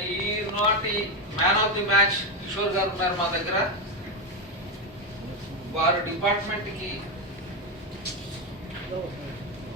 ఈనాటి man of the match Kishore గారు ఉన్నారు మా దగ్గర. వారు డిపార్ట్మెంట్కి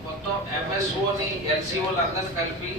మొత్తం ఎంఎస్ఓని ఎల్సిఓలు అందరిని కలిపి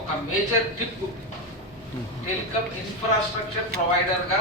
ఒక మేజర్ టిప్ టెలికాం ఇన్ఫ్రాస్ట్రక్చర్ ప్రొవైడర్గా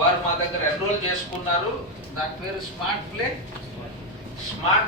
వారు మా దగ్గర ఎన్రోల్ చేసుకున్నారు. దాని పేరు స్మార్ట్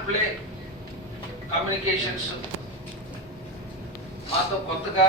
ప్లే కమ్యూనికేషన్స్. మాతో కొత్తగా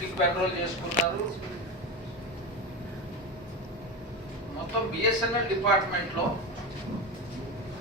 టిప్ ఎన్రోల్ చేసుకున్నారు. మొత్తం బిఎస్ఎన్ఎల్ డిపార్ట్మెంట్లో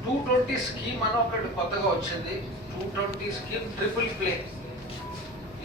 220 స్కీమ్ అని ఒకటి కొత్తగా వచ్చింది. 220 స్కీమ్ ట్రిపుల్ ప్లే.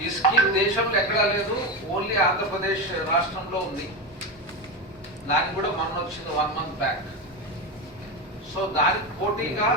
ఈ స్కీమ్ దేశంలో ఎక్కడా లేదు, ఓన్లీ ఆంధ్రప్రదేశ్ రాష్ట్రంలో ఉంది. దానికి కూడా మొన్న వచ్చింది 1 month బ్యాక్. సో దానికి పోటీగా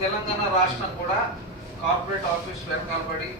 తెలంగాణ రాష్ట్రం కూడా కార్పొరేట్ ఆఫీస్ వెనకాలబడి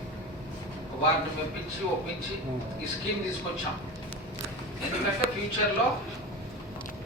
వారిని మెప్పించి ఒప్పించి ఈ స్కీమ్ తీసుకొచ్చాం. ఎందుకంటే ఫ్యూచర్లో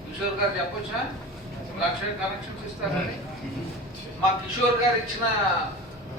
కిషోర్ గారు చెప్పొచ్చా 1,00,000 కనెక్షన్స్ ఇస్తారని. మా కిషోర్ గారు ఇచ్చిన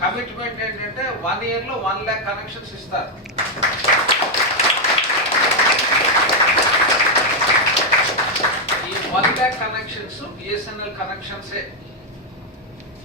కమిట్మెంట్ ఏంటంటే 1 year లో 1 lakh కనెక్షన్స్ ఇస్తారు. ఈ 1 lakh కనెక్షన్స్ బిఎస్ఎన్ఎల్ కనెక్షన్సే.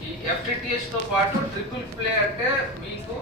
ఈ ఎఫ్టిటిహెచ్ తో పాటు ట్రిపుల్ ప్లే అంటే మీకు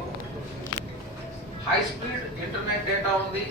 హై స్పీడ్ ఇంటర్నెట్ డేటా ఉంది,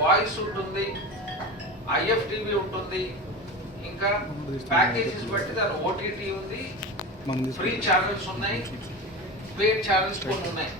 వాయిస్ ఉంటుంది, ఐఎఫ్టీవీ ఉంటుంది, ఇంకా ప్యాకేజెస్ బట్టి దాని ఓటీటీ ఉంది, ఫ్రీ ఛానల్స్ ఉన్నాయి, పెయిడ్ ఛానల్స్ కొన్ని ఉన్నాయి.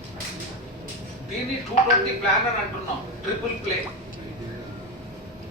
దీన్ని 220 ప్లాన్ అని అంటున్నాం, ట్రిపుల్ ప్లే.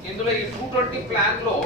ఇందులో ఈ 220 ప్లాన్ లో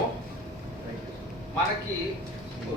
మనకి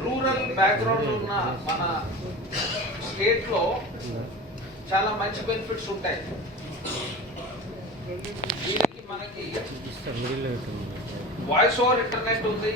రూరల్ బ్యాక్గ్రౌండ్ ఉన్న మన స్టేట్ లో చాలా మంచి బెనిఫిట్స్ ఉంటాయి. దీనికి మనకి వాయిస్ ఓవర్ ఇంటర్నెట్ ఉంది,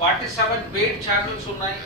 47 పెయిడ్ ఛానల్స్ ఉన్నాయి,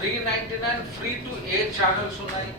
399 ఫ్రీ టు ఎయిర్ ఛానల్స్ ఉన్నాయి,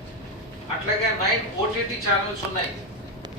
అట్లాగే 9 ఓటీటీ ఛానల్స్ ఉన్నాయి.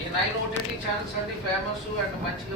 ఈ 9 ఓటీటీ ఛానల్స్ అన్ని ఫేమస్ అండ్ మంచి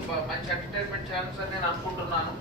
ఎంటర్టైన్మెంట్ ఛానల్స్ అని నేను అనుకుంటున్నాను.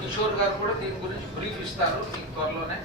కిషోర్ గారు కూడా దీని గురించి బ్రీఫ్ ఇస్తారు మీకు త్వరలోనే.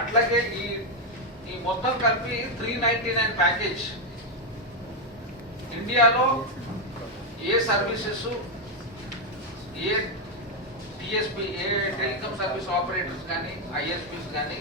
అట్లాగే ఈ మొత్తం కలిపి 399 ప్యాకేజ్. ఇండియాలో ఏ సర్వీసెస్, ఏ టిఎస్పి, ఏ టెలికాం సర్వీస్ ఆపరేటర్స్ కానీ ఐఎస్పీస్ కానీ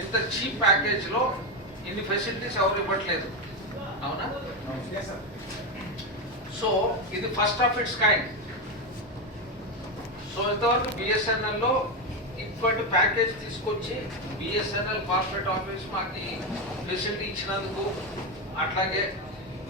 ఇంత చీప్ ప్యాకేజ్లో ఇన్ని ఫెసిలిటీస్ ఎవరు ఇవ్వట్లేదు, అవునా? సో ఇది first of it's kind. So ఇంతవరకు బిఎస్ఎన్ఎల్లో ఇప్పటి ప్యాకేజ్ తీసుకొచ్చి బిఎస్ఎన్ఎల్ కార్పొరేట్ ఆఫీస్ మాకు ఫెసిలిటీ ఇచ్చినందుకు, అట్లాగే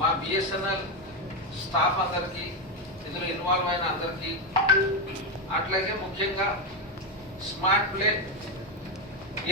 మా బిఎస్ఎన్ఎల్ స్టాఫ్ అందరికీ, ఇందులో ఇన్వాల్వ్ అయిన అందరికీ, అట్లాగే ముఖ్యంగా స్మార్ట్ ప్లే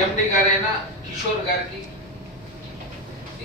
ఎండి గారైన కిషోర్ గారికి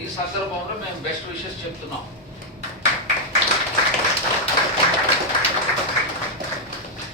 ఈ సందర్భంలో మేము బెస్ట్ విషెస్ చెప్తున్నాం.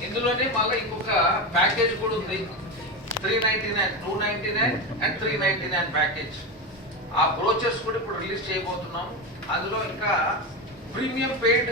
ఇందులోనే మళ్ళీ ఇంకొక ప్యాకేజ్ కూడా ఉంది, 399, 299 అండ్ 399 ప్యాకేజ్. ఆ బ్రోచర్స్ కూడా ఇప్పుడు రిలీజ్ చేయబోతున్నాం. అందులో ఇంకా ప్రీమియం పెయిడ్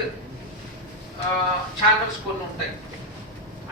ఛానల్స్ కొన్ని ఉంటాయి.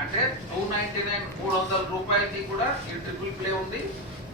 అంటే 299 300 రూపాయలకి కూడా ఈ ట్రిపుల్ ప్లే ఉంది,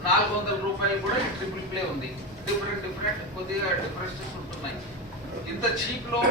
400 రూపాయలు కూడా ఈ ట్రిపుల్ ప్లే ఉంది. డిఫరెంట్ కొద్దిగా డిఫరెన్సెస్ ఉంటున్నాయి. ఇంత చీప్లో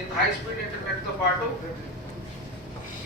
ఇంత హై స్పీడ్ ఇంటర్నెట్తో పాటు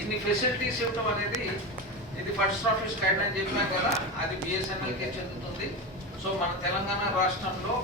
ఇన్ని ఫెసిలిటీస్ ఇవ్వడం అనేది ఇది ఫస్ట్ ఆఫీస్ కైండ్ అని చెప్పాం కదా, అది బిఎస్ఎన్ఎల్కే చెందుతుంది. సో మన తెలంగాణ రాష్ట్రంలో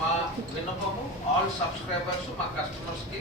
మా విన్నపము ఆల్ సబ్స్క్రైబర్స్, మా కస్టమర్స్కి,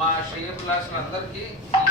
మా శ్రేయభిలాషులందరికీ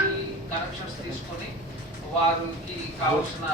ఈ కనెక్షన్స్ తీసుకొని వారికి కావాల్సిన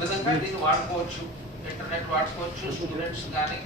విధంగా దీన్ని వాడుకోవచ్చు. ఇంటర్నెట్ వాడుకోవచ్చు. స్టూడెంట్స్ కానీ,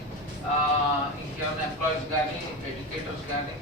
ఇంకేమైనా ఎంప్లాయీస్ కానీ, ఎడ్యుకేటర్స్ కానీ,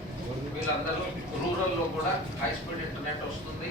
వీళ్ళందరూ రూరల్లో కూడా హై స్పీడ్ ఇంటర్నెట్ వస్తుంది,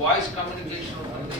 వాయిస్ కమ్యూనికేషన్ ఉంటుంది,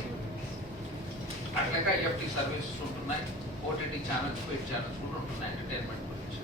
అట్లాగే ఐఎఫ్టీ సర్వీసెస్ ఉంటున్నాయి, ఓటీటీ ఛానల్స్, పెయిడ్ ఛానల్స్ కూడా ఉంటున్నాయి ఎంటర్టైన్మెంట్ గురించి.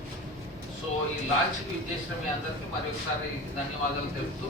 సో ఈ లాంచ్కి చేసిన మీ అందరికీ మరి ఒకసారి ధన్యవాదాలు తెలుపుతూ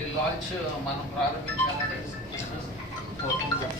ఈ లాంచ్ మనం ప్రారంభించాలని కోరుకుంటున్నాం.